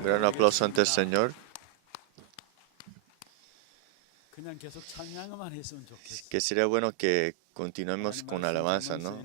Un gran aplauso ante el Señor. Que sería bueno que continuemos con alabanza, ¿no?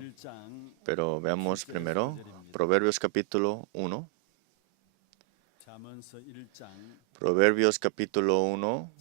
Pero veamos primero Proverbios capítulo 1. Proverbios capítulo 1,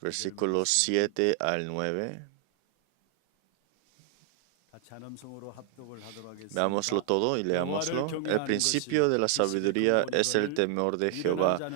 versículos 7 al 9. Veámoslo todo y leámoslo. El principio de la sabiduría es el temor de Jehová.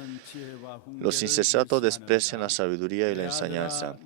Los insensatos desprecian la sabiduría y la enseñanza.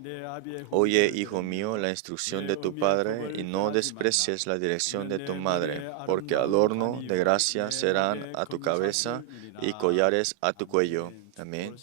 Oye, hijo mío, la instrucción de tu padre, y no desprecies la dirección de tu madre, porque adorno de gracia serán a tu cabeza y collares a tu cuello. Amén.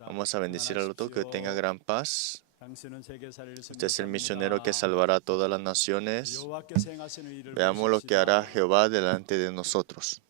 Vamos a bendecir al otro, que tenga gran paz. Usted es el misionero que salvará a todas las naciones. Veamos lo que hará Jehová delante de nosotros.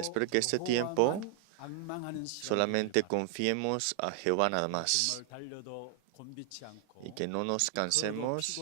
Espero que este tiempo solamente confiemos a Jehová nada más, y que no nos cansemos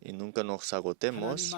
y nunca nos agotemos,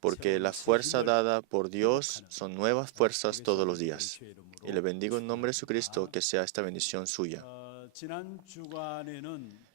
porque la fuerza dada por Dios son nuevas fuerzas todos los días. Y le bendigo en nombre de Jesucristo, que sea esta bendición suya.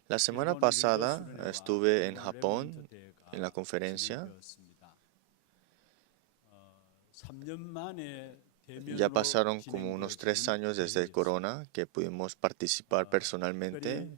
La semana pasada estuve en Japón en la conferencia. Ya pasaron como unos 3 años desde el Corona que pudimos participar personalmente.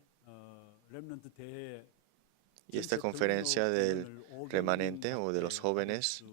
Y esta conferencia del remanente o de los jóvenes,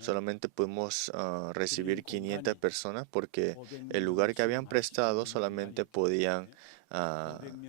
solamente pudimos recibir 500 personas porque el lugar que habían prestado solamente podían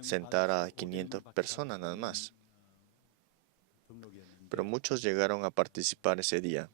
sentar a 500 personas nada más. Pero muchos llegaron a participar ese día.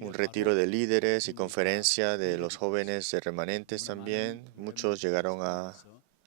Un retiro de líderes y conferencia de los jóvenes de remanentes también. Muchos llegaron a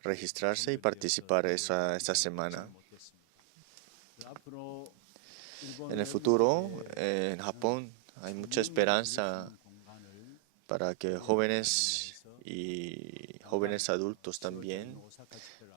registrarse y participar esta semana. En el futuro, en Japón, hay mucha esperanza para que jóvenes y jóvenes adultos también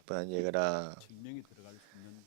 puedan llegar a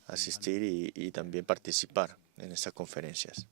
asistir y también participar en estas conferencias.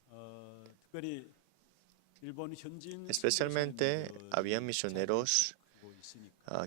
Especialmente había misioneros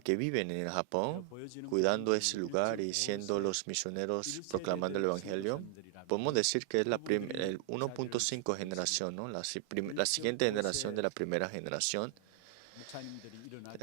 que viven en Japón, cuidando ese lugar y siendo los misioneros proclamando el Evangelio. Podemos decir que es el 1.5 generación, ¿no? La siguiente generación de la primera generación.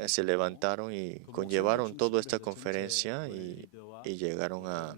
Se levantaron y conllevaron toda esta conferencia y llegaron a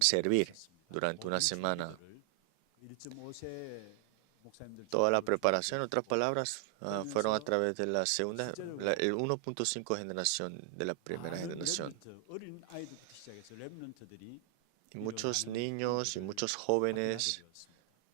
servir durante una semana. Toda la preparación, en otras palabras, fueron a través de la segunda, el 1.5 generación de la primera generación. Y muchos niños y muchos jóvenes,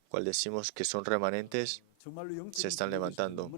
cual decimos que son remanentes, se están levantando.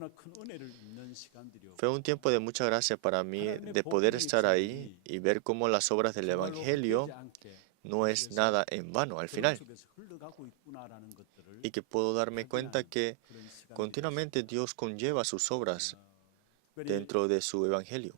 Fue un tiempo de mucha gracia para mí de poder estar ahí y ver cómo las obras del Evangelio no es nada en vano al final. Y que puedo darme cuenta que continuamente Dios conlleva sus obras dentro de su Evangelio.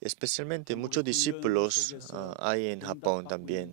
Especialmente muchos discípulos hay en Japón también,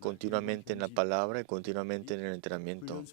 continuamente en la palabra y continuamente en el entrenamiento.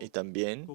Y también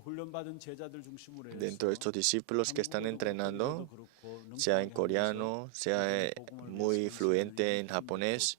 dentro de estos discípulos que están entrenando, sea en coreano, sea muy fluente en japonés,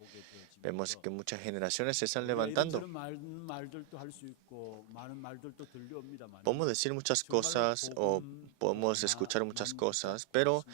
vemos que muchas generaciones se están levantando. Podemos decir muchas cosas o podemos escuchar muchas cosas, pero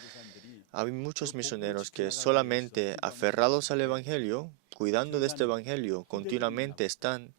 hay muchos misioneros que solamente aferrados al Evangelio, cuidando de este Evangelio, continuamente están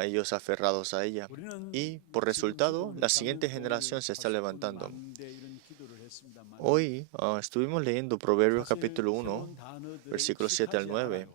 ellos aferrados a ella. Y por resultado, la siguiente generación se está levantando. Hoy estuvimos leyendo Proverbios capítulo 1, versículos 7 al 9.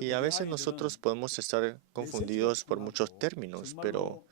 Y a veces nosotros podemos estar confundidos por muchos términos, pero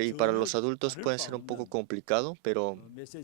y para los adultos puede ser un poco complicado, pero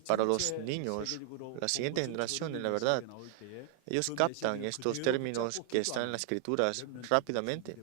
para los niños, la siguiente generación, en la verdad, ellos captan estos términos que están en las Escrituras rápidamente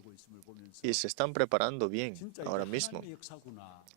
y se están preparando bien ahora mismo.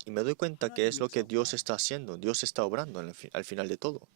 Y me doy cuenta que es lo que Dios está haciendo, Dios está obrando al final de todo.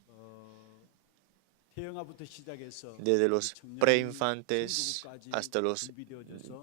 desde los preinfantes hasta los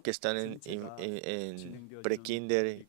que están en pre-kinder.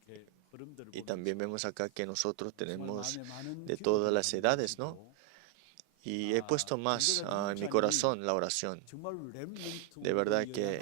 Y también vemos acá que nosotros tenemos de todas las edades, ¿no? Y he puesto más en mi corazón la oración. De verdad que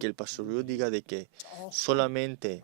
el pastor Yu diga de que solamente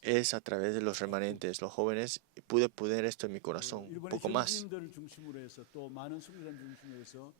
es a través de los remanentes, los jóvenes, pude poner esto en mi corazón, un poco más.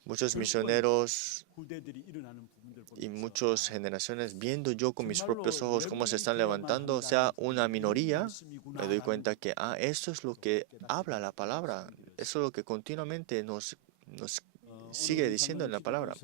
Muchos misioneros y muchas generaciones, viendo yo con mis propios ojos cómo se están levantando, o sea, una minoría, me doy cuenta que, eso es lo que habla la palabra, eso es lo que continuamente nos sigue diciendo en la palabra.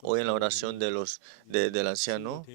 Hoy en la oración del anciano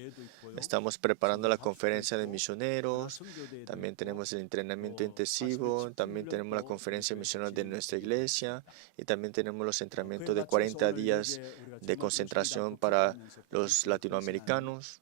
estamos preparando la conferencia de misioneros, también tenemos el entrenamiento intensivo, también tenemos la conferencia misionera de nuestra iglesia y también tenemos los entrenamientos de 40 días de concentración para los latinoamericanos.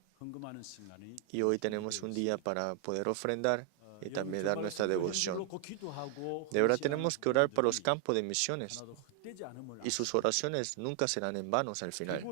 Y hoy tenemos un día para poder ofrendar y también dar nuestra devoción. De verdad tenemos que orar por los campos de misiones y sus oraciones nunca serán en vanos al final.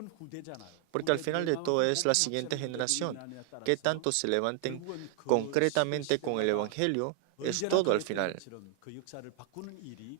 Porque al final de todo es la siguiente generación. Que tanto se levanten concretamente con el Evangelio es todo al final.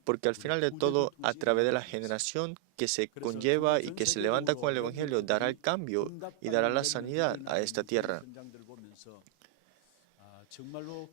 Porque al final de todo, a través de la generación que se conlleva y que se levanta con el Evangelio, dará el cambio y dará la sanidad a esta tierra.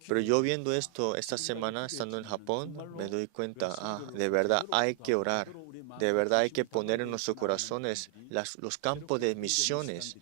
Pero yo viendo esto esta semana, estando en Japón, me doy cuenta, de verdad hay que orar, de verdad hay que poner en nuestros corazones los campos de misiones.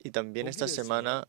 Y también esta semana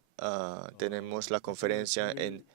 tenemos la conferencia en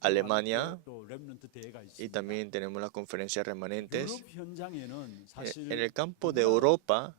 Alemania y también tenemos la conferencia de remanentes. En el campo de Europa,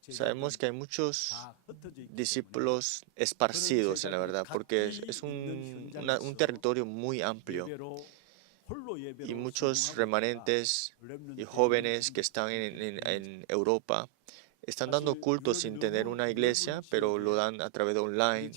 sabemos que hay muchos discípulos esparcidos en la verdad, porque es un territorio muy amplio y muchos remanentes y jóvenes que están en Europa están dando culto sin tener una iglesia, pero lo dan a través de online,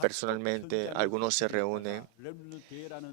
personalmente, algunos se reúnen.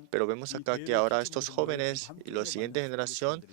Pero vemos acá que ahora estos jóvenes y la siguiente generación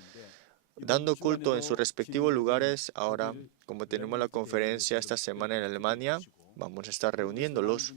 dando culto en sus respectivos lugares. Ahora, como tenemos la conferencia esta semana en Alemania, vamos a estar reuniéndolos.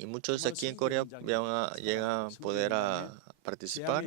Y muchos aquí en Corea llegan a poder participar,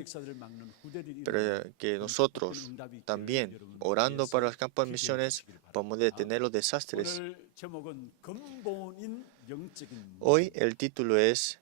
pero que nosotros también, orando para los campos de misiones, vamos a detener los desastres. Hoy el título es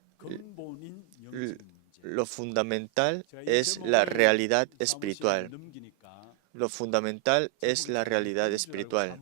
lo fundamental es la realidad espiritual. Lo fundamental es la realidad espiritual.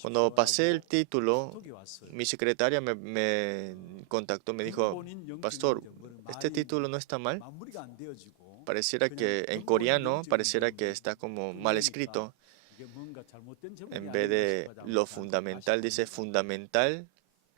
Cuando pasé el título, mi secretaria me contactó, me dijo, pastor, este título no está mal. Pareciera que en coreano, pareciera que está como mal escrito. En vez de lo fundamental, dice fundamental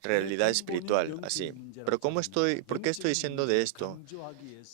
realidad espiritual, así. Pero ¿por qué estoy diciendo de esto?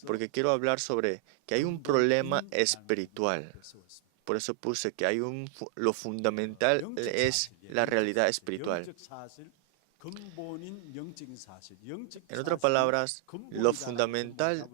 Porque quiero hablar sobre que hay un problema espiritual. Por eso puse que lo fundamental es la realidad espiritual. En otras palabras, lo fundamental,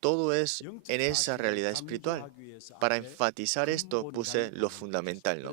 todo es en esa realidad espiritual. Para enfatizar esto puse lo fundamental, ¿no?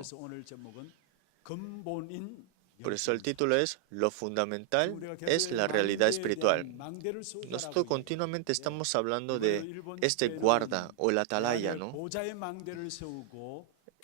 Por eso el título es lo fundamental es la realidad espiritual. Nosotros continuamente estamos hablando de este guarda o la atalaya, ¿no?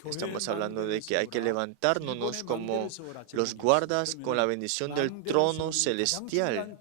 Estamos hablando de que hay que levantarnos como los guardas con la bendición del trono celestial.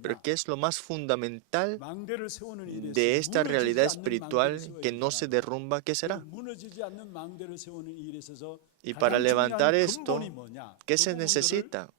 Pero ¿qué es lo más fundamental de esta realidad espiritual que no se derrumba? ¿Qué será? Y para levantar esto, ¿qué se necesita?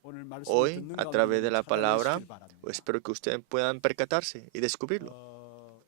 Hoy, a través de la palabra, espero que ustedes puedan percatarse y descubrirlo.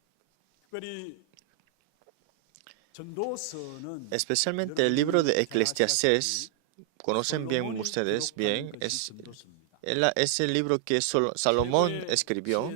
Especialmente el libro de Eclesiastés, conocen bien ustedes, bien, es el libro que Salomón escribió.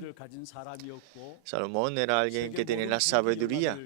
Salomón era alguien que tenía la sabiduría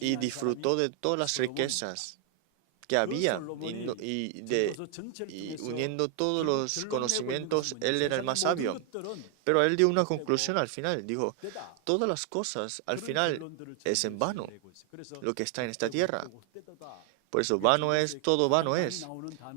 y disfrutó de todas las riquezas. que había y uniendo todos los conocimientos, él era el más sabio. Pero él dio una conclusión al final. Dijo, todas las cosas al final es en vano lo que está en esta tierra. Por eso vano es, todo vano es.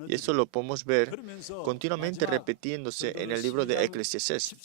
Y eso lo podemos ver continuamente repitiéndose en el libro de Eclesiastés.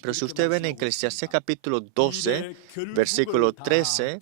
Pero si usted ve en Eclesiastés capítulo 12, versículo 13,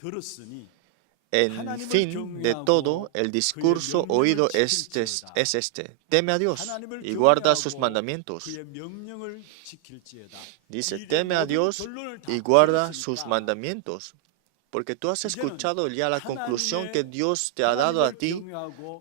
en fin de todo, el discurso oído es este. Teme a Dios y guarda sus mandamientos. Dice, teme a Dios y guarda sus mandamientos. Porque tú has escuchado ya la conclusión que Dios te ha dado a ti.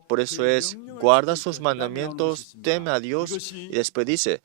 Por eso es, guarda sus mandamientos, teme a Dios. Y después dice,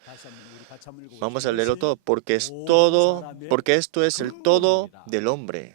vamos a leerlo todo, porque esto es el todo del hombre.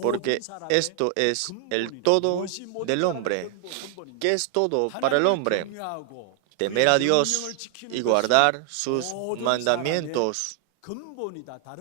Porque esto es el todo del hombre. ¿Qué es todo para el hombre? Temer a Dios y guardar sus mandamientos.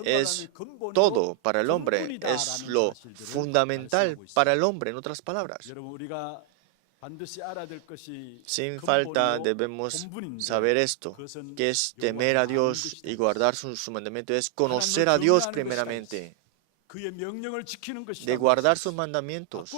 Es todo para el hombre, es lo fundamental para el hombre, en otras palabras. Sin falta debemos saber esto, que es temer a Dios y guardar sus mandamientos, es conocer a Dios primeramente, de guardar sus mandamientos.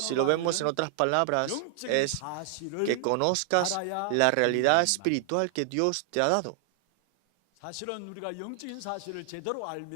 Si lo vemos en otras palabras, es que conozcas la realidad espiritual que Dios te ha dado.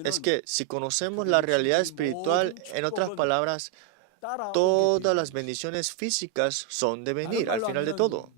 Es que si conocemos la realidad espiritual, en otras palabras, todas las bendiciones físicas son de venir al final de todo.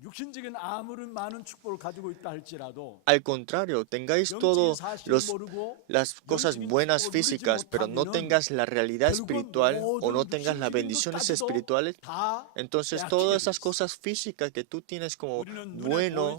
Al contrario, tengáis todas las cosas buenas físicas, pero no tengas la realidad espiritual o no tengas las bendiciones espirituales, entonces todas esas cosas físicas que tú tienes como bueno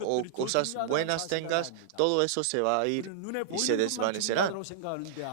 o cosas buenas tengas, todo eso se va a ir y se desvanecerá.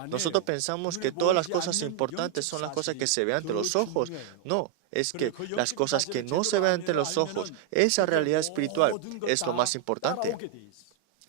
Nosotros pensamos que todas las cosas importantes son las cosas que se ven ante los ojos. No, es que las cosas que no se ven ante los ojos, esa realidad espiritual es lo más importante.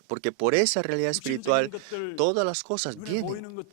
Porque por esa realidad espiritual, todas las cosas vienen.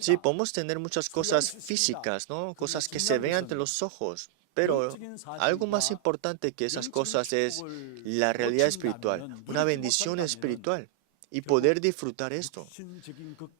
Sí, podemos tener muchas cosas físicas, ¿no? Cosas que se ven ante los ojos. Pero algo más importante que esas cosas es la realidad espiritual, una bendición espiritual. Y poder disfrutar esto.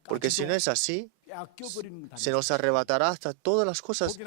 Porque si no es así, se nos arrebatará hasta todas las cosas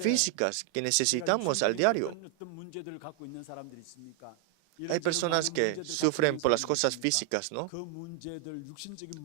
físicas que necesitamos al diario. Hay personas que sufren por las cosas físicas, ¿no?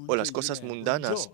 O las cosas mundanas.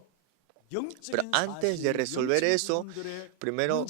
Pero antes de resolver eso, primero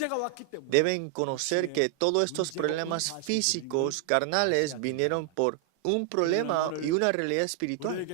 deben conocer que todos estos problemas físicos, carnales, vinieron por un problema y una realidad espiritual.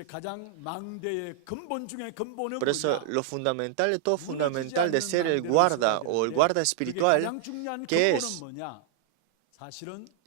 Por eso lo fundamental de todo, fundamental de ser el guarda o el guarda espiritual, ¿qué es?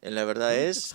En la verdad es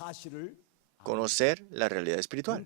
conocer la realidad espiritual.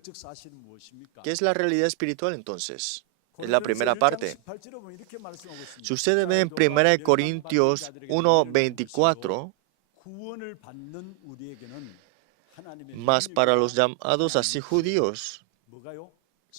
¿Qué es la realidad espiritual entonces? Es la primera parte. Si ustedes ven en 1 Corintios 1:24, mas para los llamados así judíos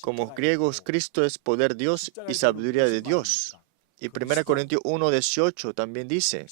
como griegos, Cristo es poder de Dios y sabiduría de Dios. Y 1 Corintios 1:18 también dice,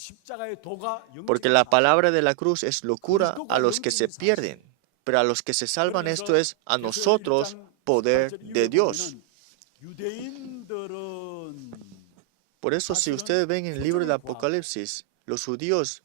porque la palabra de la cruz es locura a los que se pierden, pero a los que se salvan esto es a nosotros poder de Dios. Por eso si ustedes ven en el libro del Apocalipsis, los judíos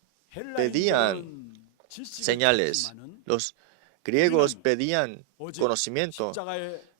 pedían señales, los griegos pedían conocimiento,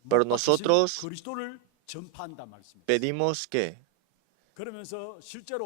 pero nosotros pedimos ¿qué?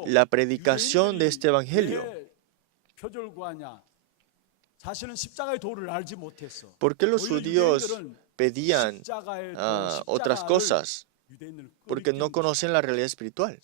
La predicación de este evangelio. ¿Por qué los judíos pedían otras cosas? Porque no conocen la realidad espiritual.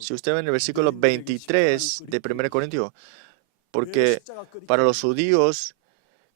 Si usted ve en el versículo 23 de 1 Corintios, porque para los judíos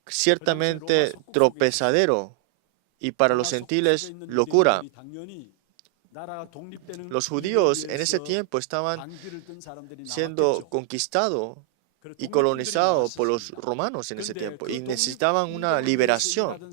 ciertamente tropezadero y para los gentiles locura. Los judíos en ese tiempo estaban siendo conquistados y colonizados por los romanos en ese tiempo y necesitaban una liberación.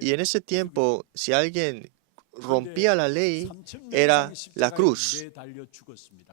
Y en ese tiempo, si alguien rompía la ley, era la cruz.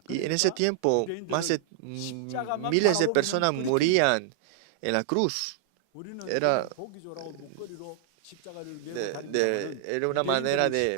Y en ese tiempo, más de miles de personas morían en la cruz. Era una manera de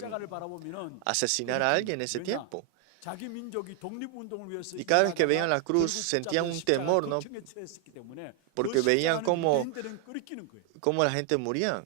asesinar a alguien en ese tiempo. Y cada vez que veían la cruz sentían un temor, ¿no? Porque veían cómo la gente moría.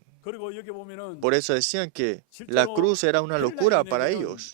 Por eso decían que la cruz era una locura para ellos.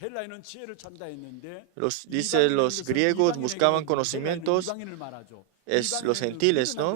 Dice, los griegos buscaban conocimientos, los gentiles, ¿no?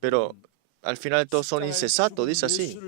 Pero al final todos son insensatos, dice así.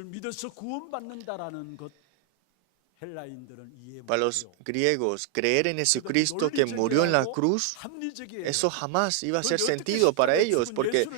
Para los griegos, creer en Jesucristo que murió en la cruz, eso jamás iba a hacer sentido para ellos, porque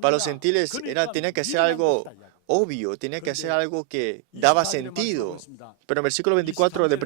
para los gentiles tenía que ser algo obvio, tenía que ser algo que daba sentido. Pero en versículo 24 de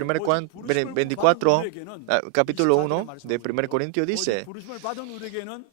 capítulo 1 de 1 Corintios dice,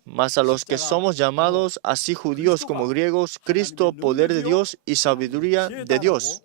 mas a los que somos llamados, así judíos como griegos, Cristo, poder de Dios y sabiduría de Dios.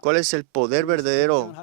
¿Cuál es el poder verdadero?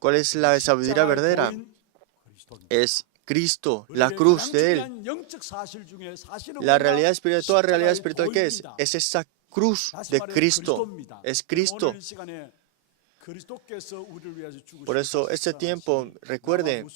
¿Cuál es la sabiduría verdadera? Es Cristo, la cruz de Él. La realidad espiritual, toda realidad espiritual, ¿qué es? Es esa cruz de Cristo. Es Cristo. Por eso, este tiempo, recuerden,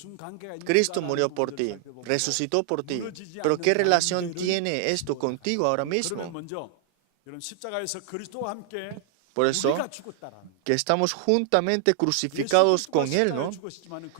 Cristo murió por ti, resucitó por ti. Pero ¿qué relación tiene esto contigo ahora mismo? Por eso, que estamos juntamente crucificados con Él, ¿no?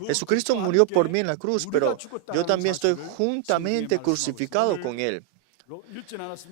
Jesucristo murió por mí en la cruz, pero yo también estoy juntamente crucificado con Él.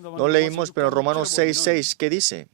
No leímos, pero Romanos 6:6, ¿qué dice?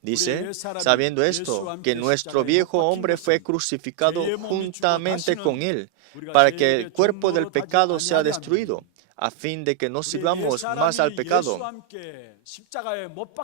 Dice, sabiendo esto, que nuestro viejo hombre fue crucificado juntamente con Él, para que el cuerpo del pecado sea destruido, a fin de que no sirvamos más al pecado.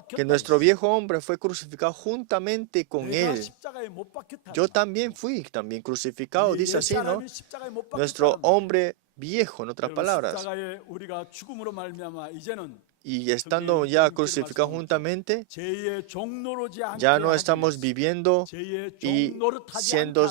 Que nuestro viejo hombre fue crucificado juntamente con Él. Yo también fui crucificado, dice así, ¿no? Nuestro hombre viejo, en otras palabras. Y estando ya crucificados juntamente, ya no estamos viviendo y siendo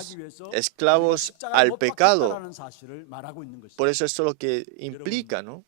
esclavos al pecado. Por eso esto es lo que implica, ¿no?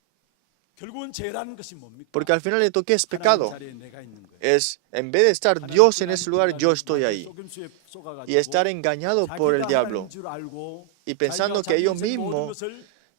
Porque al final de todo, ¿qué es pecado? Es, en vez de estar Dios en ese lugar, yo estoy ahí. Y estar engañado por el diablo. Y pensando que ellos mismos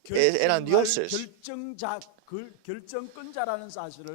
eran dioses.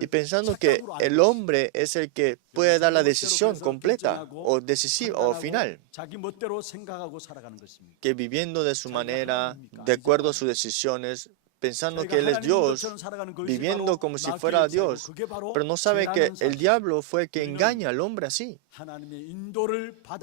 Y pensando que el hombre es el que puede dar la decisión completa o decisiva o final. Que viviendo de su manera, de acuerdo a sus decisiones, pensando que Él es Dios, viviendo como si fuera Dios, pero no sabe que el diablo fue el que engaña al hombre así.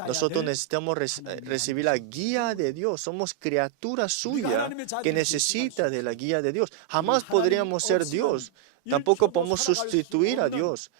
Nosotros necesitamos recibir la guía de Dios. Somos criaturas suyas que necesitan de la guía de Dios. Jamás podríamos ser Dios. Tampoco podemos sustituir a Dios.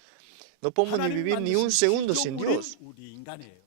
No podemos ni vivir ni un segundo sin Dios.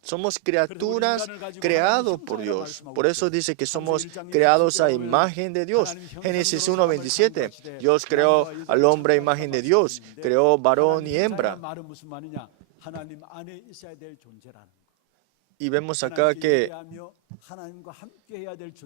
Somos criaturas creadas por Dios. Por eso dice que somos creados a imagen de Dios. Génesis 1:27. Dios creó al hombre a imagen de Dios. Creó varón y hembra. Y vemos acá que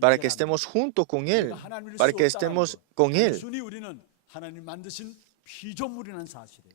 para que estemos juntos con Él, para que estemos con Él,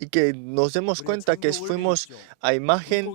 y que nos demos cuenta que fuimos a imagen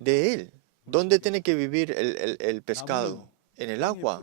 de Él. ¿Dónde tiene que vivir el pescado? En el agua.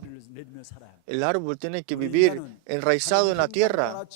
El árbol tiene que vivir enraizado en la tierra.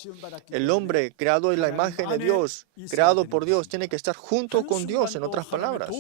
El hombre, creado en la imagen de Dios, creado por Dios, tiene que estar junto con Dios, en otras palabras.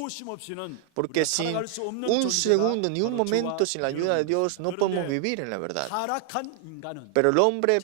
Porque sin un segundo, ni un momento sin la ayuda de Dios, no podemos vivir en la verdad. Pero el hombre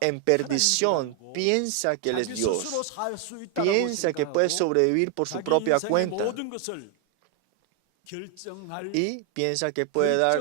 en perdición piensa que Él es Dios. Piensa que puede sobrevivir por su propia cuenta. Y piensa que puede dar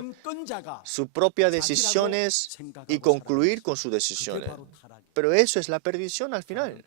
sus propias decisiones y concluir con sus decisiones. Pero eso es la perdición al final.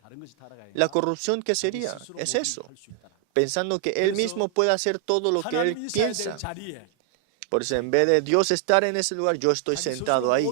La corrupción, ¿qué sería? Es eso. Pensando que él mismo puede hacer todo lo que él piensa. Por eso, en vez de Dios estar en ese lugar, yo estoy sentado ahí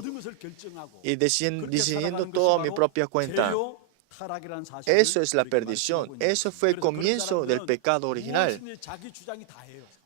y decidiendo todo a mi propia cuenta. Eso es la perdición. Eso fue el comienzo del pecado original.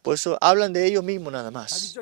Por eso hablan de ellos mismos nada más.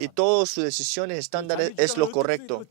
Y todas sus decisiones estándares es lo correcto.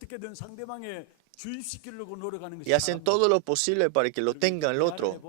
Y hacen todo lo posible para que lo tengan el otro.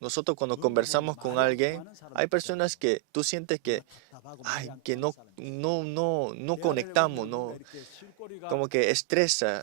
Nosotros cuando conversamos con alguien, hay personas que tú sientes que no conectamos, como que estresa.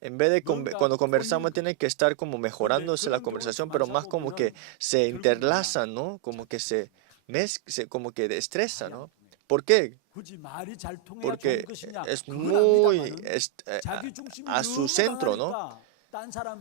En vez de cuando conversamos tiene que estar como mejorándose la conversación, pero más como que se interlazan, ¿no? Como que como que estresa, ¿no? ¿Por qué? Porque es muy a su centro, ¿no?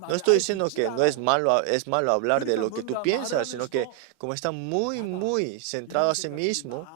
No estoy diciendo que no es malo hablar de lo que tú piensas, sino que como está muy centrado a sí mismo,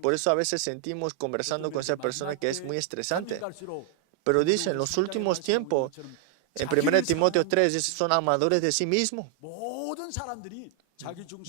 por eso a veces sentimos conversando con esa persona que es muy estresante. Pero dice, en los últimos tiempos, en 1 Timoteo 3, dice, son amadores de sí mismos.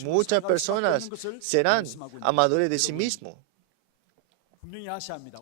Muchas personas serán amadores de sí mismos.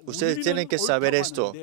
Ustedes tienen que saber esto.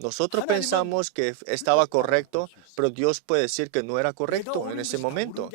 Nosotros pensamos que estaba correcto, pero Dios puede decir que no era correcto en ese momento.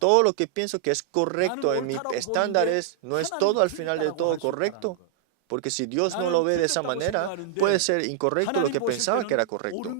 Todo lo que pienso que es correcto en mis estándares no es todo al final de todo correcto. Porque si Dios no lo ve de esa manera, puede ser incorrecto lo que pensaba que era correcto.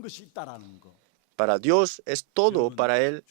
Para Dios es todo para Él.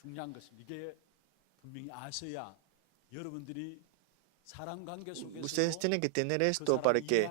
Ustedes tienen que tener esto para que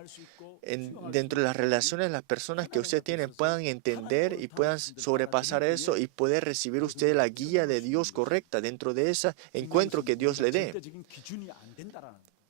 dentro de las relaciones, las personas que ustedes tienen puedan entender y puedan sobrepasar eso y poder recibir ustedes la guía de Dios correcta dentro de ese encuentro que Dios le dé.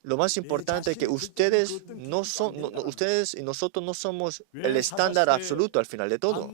Lo más importante es que ustedes y nosotros no somos el estándar absoluto al final de todo.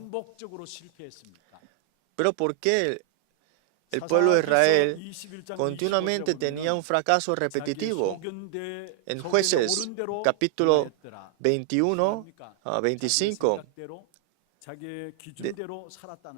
Pero ¿por qué el pueblo de Israel continuamente tenía un fracaso repetitivo? En Jueces, capítulo 21 a 25,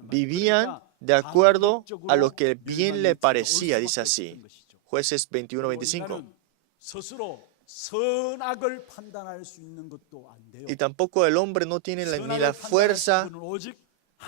vivían de acuerdo a lo que bien le parecía, dice así. Jueces 21, 25. Y tampoco el hombre no tiene ni la fuerza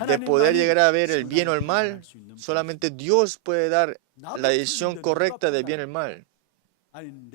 de poder llegar a ver el bien o el mal. Solamente Dios puede dar la decisión correcta de bien o el mal.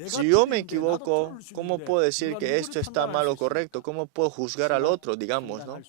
Si yo me equivoco, ¿cómo puedo decir que esto está mal o correcto? ¿Cómo puedo juzgar al otro, digamos, ¿no?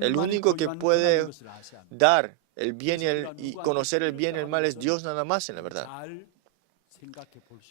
El único que puede dar el bien y conocer el bien y el mal es Dios nada más, en la verdad.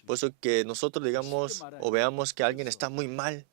Por eso que nosotros digamos o veamos que alguien está muy mal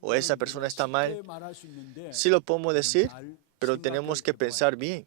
o esa persona está mal, sí lo podemos decir, pero tenemos que pensar bien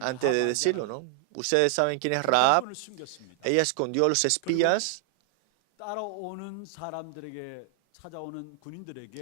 antes de decirlo, ¿no? Ustedes saben quién es Rahab. Ella escondió a los espías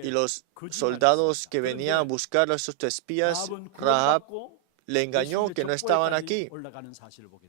y los soldados que venían a buscar a esos espías. Rahab le engañó que no estaban aquí,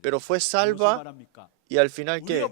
pero fue salva y al final que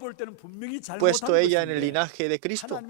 puesto ella en el linaje de Cristo.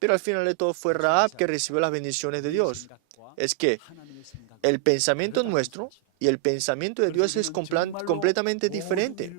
Pero al final de todo fue Rahab que recibió las bendiciones de Dios. Es que el pensamiento nuestro y el pensamiento de Dios es completamente diferente.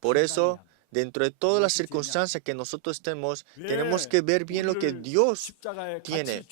Por eso, dentro de todas las circunstancias que nosotros estemos, tenemos que ver bien lo que Dios tiene.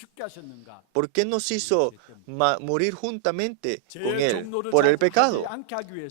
¿Por qué nos hizo morir juntamente con Él? Por el pecado.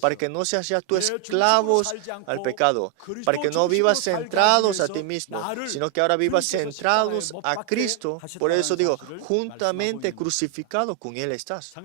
Para que no seas ya tú esclavos al pecado. Para que no vivas centrados a ti mismo, sino que ahora vivas centrados a Cristo. Por eso digo, juntamente crucificado con Él estás.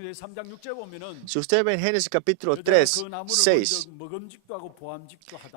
Si usted ve en Génesis capítulo 3, 6,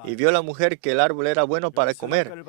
y vio la mujer que el árbol era bueno para comer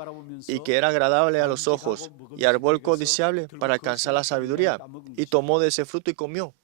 y que era agradable a los ojos y árbol codiciable para alcanzar la sabiduría, y tomó de ese fruto y comió.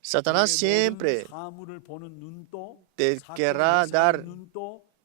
Satanás siempre te querrá dar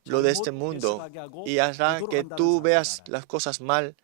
lo de este mundo y hará que tú veas las cosas mal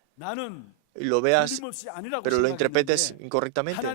y lo veas, pero lo interpretes incorrectamente.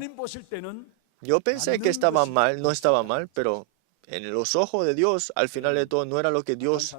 Yo pensé que estaba mal, no estaba mal, pero en los ojos de Dios, al final de todo, no era lo que Dios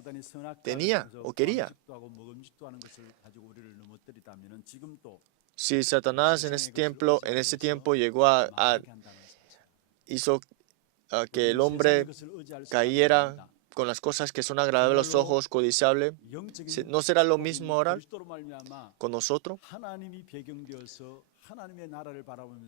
tenía o quería. Si Satanás en ese tiempo llegó hizo que el hombre cayera con las cosas que son agradables a los ojos, codiciables. ¿No será lo mismo ahora con nosotros?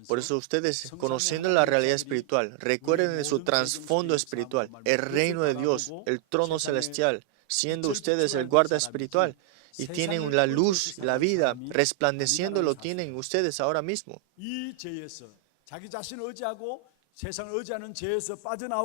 Por eso ustedes, conociendo la realidad espiritual, recuerden de su trasfondo espiritual, el reino de Dios, el trono celestial, siendo ustedes el guarda espiritual, y tienen la luz, la vida, resplandeciendo lo tienen ustedes ahora mismo.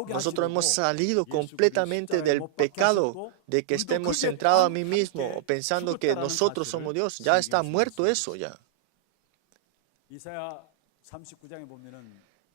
Nosotros hemos salido completamente del pecado de que estemos centrados a mí mismo o pensando que nosotros somos Dios. Ya está muerto eso ya.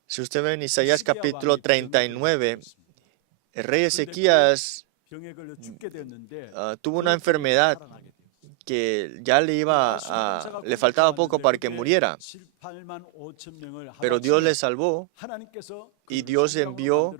Si usted ve en Isaías capítulo 39, el rey Ezequías tuvo una enfermedad que ya le faltaba poco para que muriera. Pero Dios le salvó y Dios envió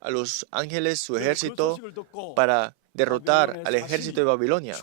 a los ángeles, su ejército, para derrotar al ejército de Babilonia.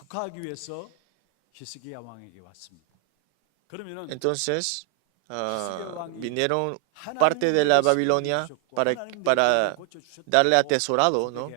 Entonces, vinieron parte de la Babilonia para darle atesorado, ¿no?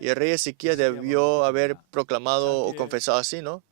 Y el rey Ezequías debió haber proclamado o confesado así, ¿no?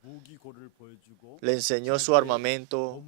Le enseñó su armamento,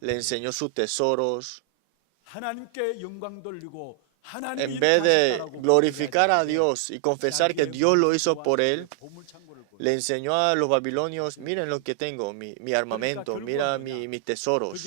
le enseñó sus tesoros. En vez de glorificar a Dios y confesar que Dios lo hizo por él, le enseñó a los babilonios: miren lo que tengo, mi armamento, mira mis tesoros.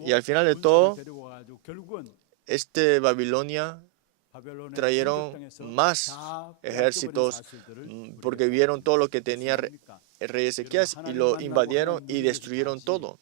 Y al final de todo, Babilonia trajeron más ejércitos porque vieron todo lo que tenía el rey Ezequías y lo invadieron y destruyeron todo.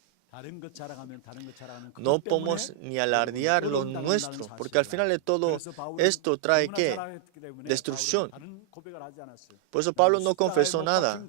No podemos ni alardear lo nuestro, porque al final de todo esto trae ¿qué? Destrucción. Por eso Pablo no confesó nada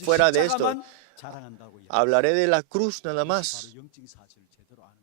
fuera de esto. Hablaré de la cruz nada más.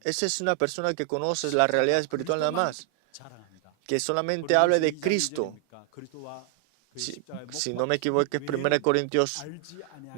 Esa es una persona que conoce la realidad espiritual nada más, que solamente hable de Cristo. Si no me equivoco, es 1 Corintios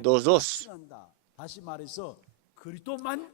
2:2.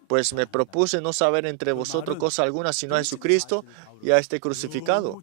Pues me propuse no saber entre vosotros cosa alguna sino a Jesucristo y a este crucificado.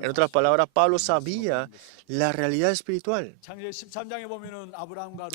En otras palabras, Pablo sabía la realidad espiritual.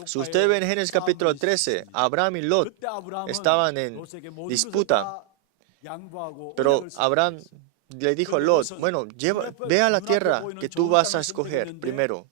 Si usted ve en Génesis capítulo 13, Abraham y Lot estaban en disputa, pero Abraham le dijo a Lot: bueno, ve a la tierra que tú vas a escoger primero.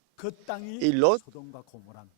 Y Lot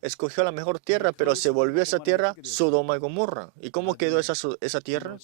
escogió la mejor tierra, pero se volvió esa tierra Sodoma y Gomorra. ¿Y cómo quedó esa tierra?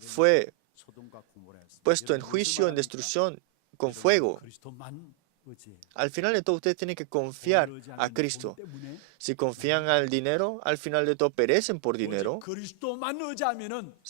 Fue puesto en juicio, en destrucción, con fuego. Al final de todo, ustedes tienen que confiar a Cristo. Si confían al dinero, al final de todo perecen por dinero.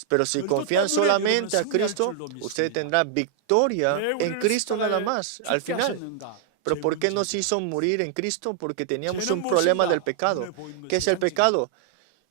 Pero si confían solamente a Cristo, ustedes tendrán victoria en Cristo nada más, al final. ¿Pero por qué nos hizo morir en Cristo? Porque teníamos un problema del pecado. ¿Qué es el pecado?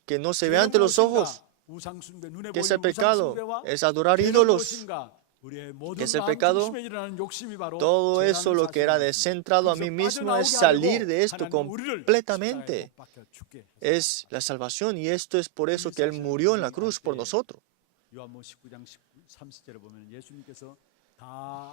Que no se ve ante los ojos. ¿Qué es el pecado? Es adorar ídolos. ¿Qué es el pecado? Todo eso, lo que era descentrado a mí mismo, es salir de esto completamente. Es la salvación, y esto es por eso que Él murió en la cruz por nosotros.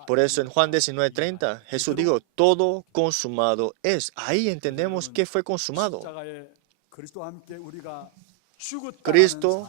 Por eso en Juan 19:30 Jesús dijo: todo consumado es. Ahí entendemos que fue consumado. Cristo,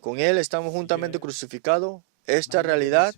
con Él estamos juntamente crucificados. Esta realidad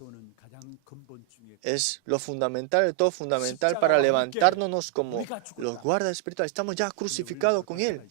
es lo fundamental de todo, fundamental para levantarnos como los guardas espirituales. Estamos ya crucificados con Él,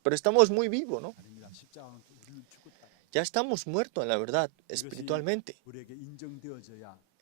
pero estamos muy vivos, ¿no? Ya estamos muertos en la verdad, espiritualmente.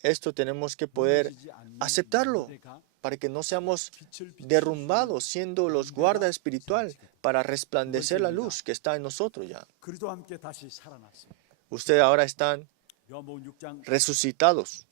Esto tenemos que poder aceptarlo para que no seamos derrumbados siendo los guardas espirituales para resplandecer la luz que está en nosotros ya. Ustedes ahora están resucitados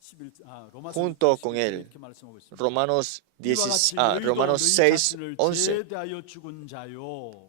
junto con Él. Romanos 6:11.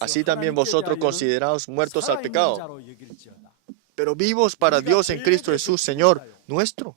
Así también vosotros consideraos muertos al pecado, pero vivos para Dios en Cristo Jesús, Señor nuestro.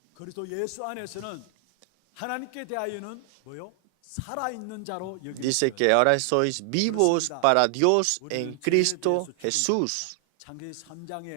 Dice que ahora sois vivos para Dios en Cristo Jesús.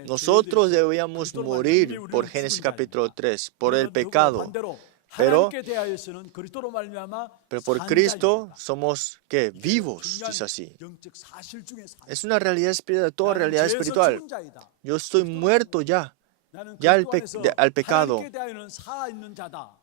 Nosotros debíamos morir por Génesis capítulo 3, por el pecado. Pero por Cristo somos, ¿qué? Vivos, dice así. Es una realidad espiritual, toda realidad espiritual. Yo estoy muerto ya al pecado.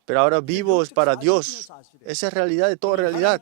Pero ahora vivos para Dios. Esa es realidad de toda realidad.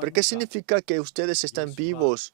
¿Pero qué significa que ustedes están vivos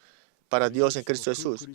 para Dios en Cristo Jesús?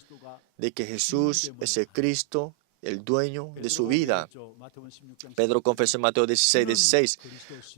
De que Jesús es el Cristo, el dueño de su vida. Pedro confesó en Mateo 16:16,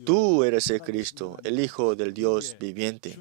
tú eres el Cristo, el Hijo del Dios viviente.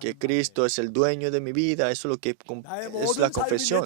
Que Cristo es el dueño de mi vida, eso es lo que es la confesión.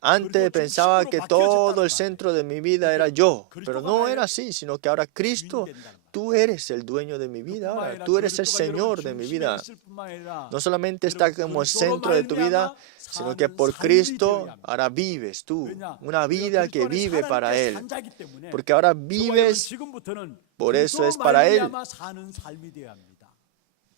Antes pensaba que todo el centro de mi vida era yo, pero no era así, sino que ahora Cristo, tú eres el dueño de mi vida, ahora tú eres el Señor de mi vida. No solamente está como el centro de tu vida, sino que por Cristo ahora vives tú, una vida que vive para Él. Porque ahora vives, por eso es para Él.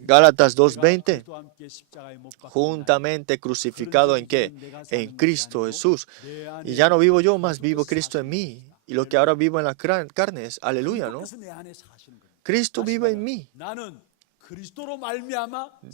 Gálatas 2:20, juntamente crucificado ¿en qué? En Cristo Jesús. Y ya no vivo yo, más vivo Cristo en mí. Y lo que ahora vivo en la carne es, aleluya, ¿no? Cristo vive en mí.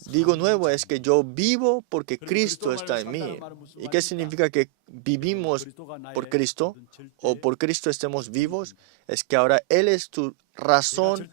Digo nuevo, es que yo vivo porque Cristo está en mí. ¿Y qué significa que vivimos por Cristo o por Cristo estemos vivos? Es que ahora Él es tu razón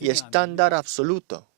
y estándar absoluto.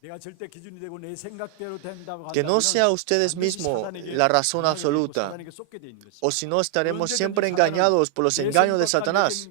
Que no sea ustedes mismos la razón absoluta, o si no estaremos siempre engañados por los engaños de Satanás.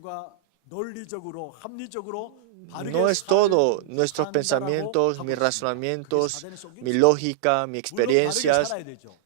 No es todo nuestros pensamientos, mis razonamientos, mi lógica, mis experiencias.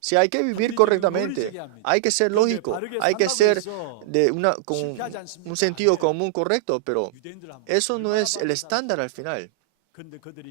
Sí, hay que vivir correctamente, hay que ser lógico, hay que ser con un sentido común correcto, pero eso no es el estándar al final.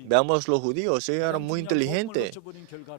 Veamos los judíos, ellos eran muy inteligentes,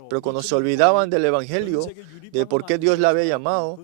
pero cuando se olvidaban del Evangelio, de por qué Dios le había llamado,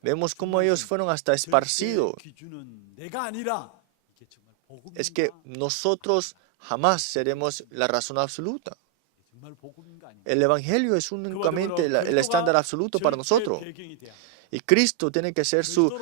vemos cómo ellos fueron hasta esparcidos. Es que nosotros jamás seremos la razón absoluta. El Evangelio es únicamente el estándar absoluto para nosotros. Y Cristo tiene que ser su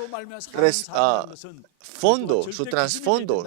fondo, su trasfondo.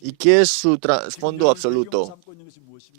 ¿Y qué es su trasfondo absoluto?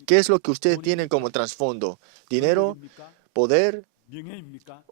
¿Qué es lo que ustedes tienen como trasfondo? ¿Dinero? ¿Poder?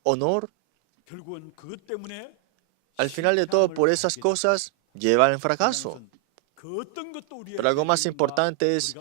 ¿Honor? Al final de todo, por esas cosas llevan al fracaso. Pero algo más importante es,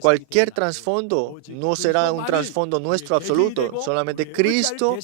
cualquier trasfondo no será un trasfondo nuestro absoluto. Solamente Cristo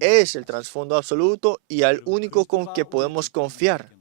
es el trasfondo absoluto y al único con que podemos confiar.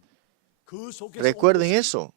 Recuerden eso.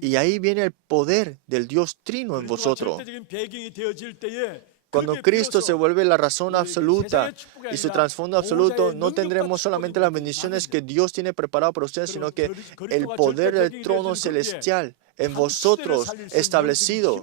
Y ahí viene el poder del Dios Trino en vosotros. Cuando Cristo se vuelve la razón absoluta y su trasfondo absoluto, no tendremos solamente las bendiciones que Dios tiene preparado para ustedes, sino que el poder del trono celestial en vosotros establecido,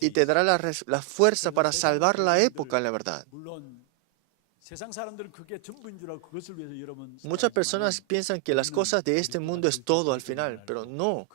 y te dará la fuerza para salvar la época, en la verdad. Muchas personas piensan que las cosas de este mundo es todo al final, pero no.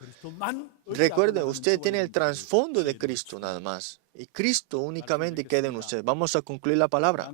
Recuerden, usted tiene el trasfondo de Cristo nada más. Y Cristo únicamente queda en usted. Vamos a concluir la palabra.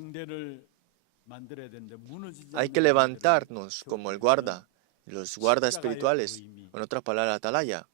Hay que levantarnos como el guarda, los guardas espirituales. En otras palabras, atalaya.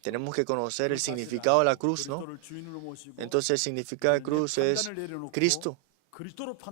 Tenemos que conocer el significado de la cruz, ¿no? Entonces el significado de la cruz es Cristo.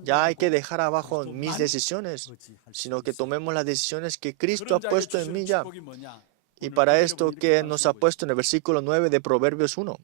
Ya hay que dejar abajo mis decisiones, sino que tomemos las decisiones que Cristo ha puesto en mí ya. Y para esto, ¿qué nos ha puesto en el versículo 9 de Proverbios 1?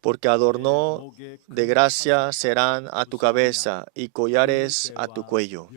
Porque adorno de gracia serán a tu cabeza y collares a tu cuello.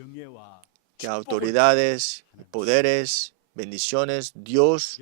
Que autoridades, poderes, bendiciones, Dios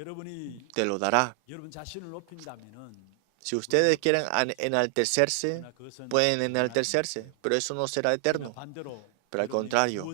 te lo dará. Si ustedes quieren enaltecerse, pueden enaltecerse, pero eso no será eterno. Pero al contrario,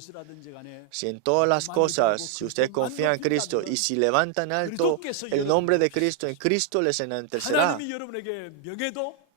si en todas las cosas, si ustedes confían en Cristo y si levantan alto el nombre de Cristo, en Cristo les enaltecerá.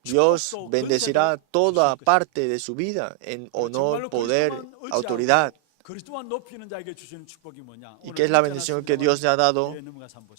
Dios bendecirá toda parte de su vida en honor, poder, autoridad. ¿Y qué es la bendición que Dios le ha dado?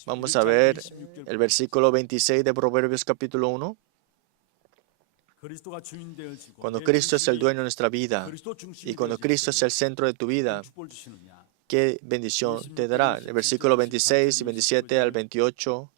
Vamos a ver el versículo 26 de Proverbios capítulo 1. Cuando Cristo es el dueño de nuestra vida y cuando Cristo es el centro de tu vida, ¿qué bendición te dará? El versículo 26 y 27 al 28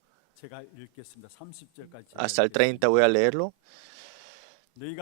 hasta el 30 voy a leerlo.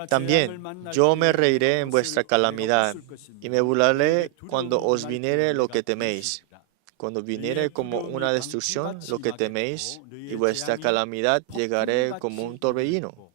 También yo me reiré en vuestra calamidad y me burlaré cuando os viniere lo que teméis. Cuando viniere como una destrucción lo que teméis y vuestra calamidad llegaré como un torbellino.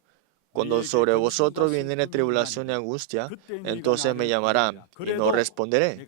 Cuando sobre vosotros viniere tribulación y angustia, entonces me llamarán y no responderé.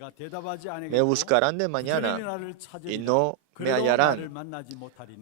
Me buscarán de mañana y no me hallarán,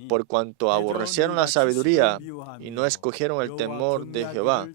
por cuanto aborrecieron la sabiduría y no escogieron el temor de Jehová,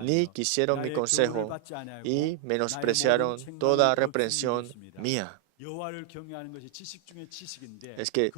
ni quisieron mi consejo y menospreciaron toda reprensión mía. Es que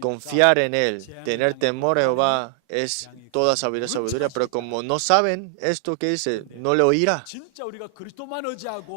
confiar en Él, tener temor a Jehová es toda sabiduría, pero como no saben esto que dice, no le oirá.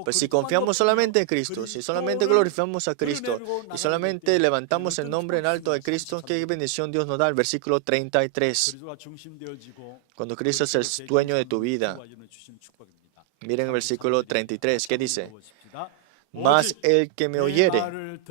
Pues si confiamos solamente en Cristo, si solamente glorificamos a Cristo y solamente levantamos el nombre en alto de Cristo, qué bendición Dios nos da. El versículo 33. Cuando Cristo es el dueño de tu vida. Miren el versículo 33, ¿qué dice? Mas el que me oyere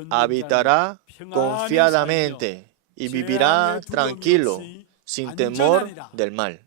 habitará confiadamente y vivirá tranquilo, sin temor del mal.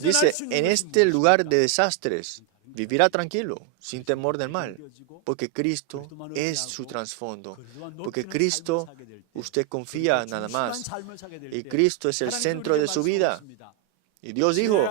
Dice, en este lugar de desastres, vivirá tranquilo, sin temor del mal, porque Cristo es su trasfondo, porque Cristo, usted confía nada más, y Cristo es el centro de su vida. Y Dios dijo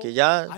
que ya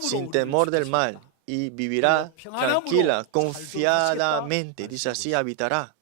sin temor del mal y vivirá tranquila, confiadamente, dice así, habitará.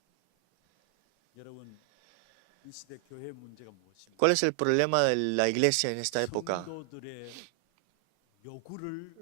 ¿Cuál es el problema de la iglesia en esta época?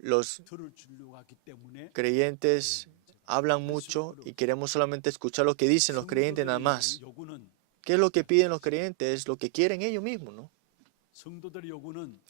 Los creyentes hablan mucho y queremos solamente escuchar lo que dicen los creyentes nada más. ¿Qué es lo que piden los creyentes? Es lo que quieren ellos mismos, ¿no?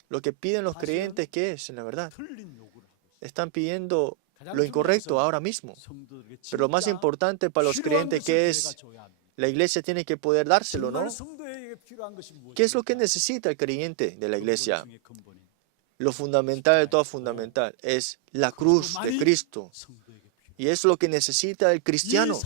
Lo que piden los creyentes, ¿qué es? En la verdad, están pidiendo lo incorrecto ahora mismo. Pero lo más importante para los creyentes, ¿qué es? La iglesia tiene que poder dárselo, ¿no? ¿Qué es lo que necesita el creyente de la iglesia? Lo fundamental de todo fundamental es la cruz de Cristo. Y es lo que necesita el cristiano.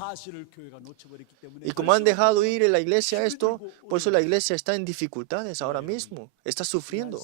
Y como han dejado ir en la iglesia esto, por eso la iglesia está en dificultades ahora mismo. Está sufriendo.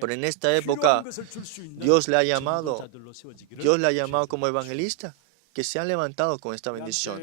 Pero en esta época, Dios le ha llamado como evangelista, que se han levantado con esta bendición.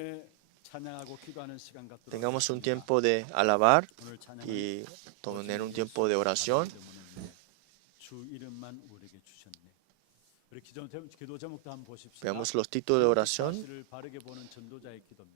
Tengamos un tiempo de alabar y tener un tiempo de oración. Veamos los títulos de oración.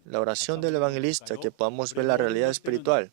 La oración del evangelista, que podamos ver la realidad espiritual.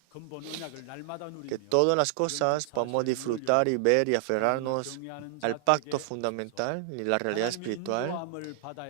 Que todas las cosas podamos disfrutar y ver y aferrarnos al pacto fundamental y la realidad espiritual.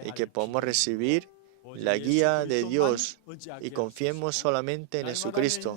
Y que podamos recibir la guía de Dios y confiemos solamente en Jesucristo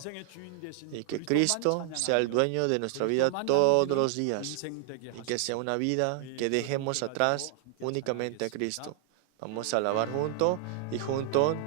y que Cristo sea el dueño de nuestra vida todos los días y que sea una vida que dejemos atrás únicamente a Cristo. Vamos a alabar juntos y juntos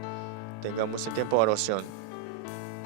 tengamos el tiempo de oración.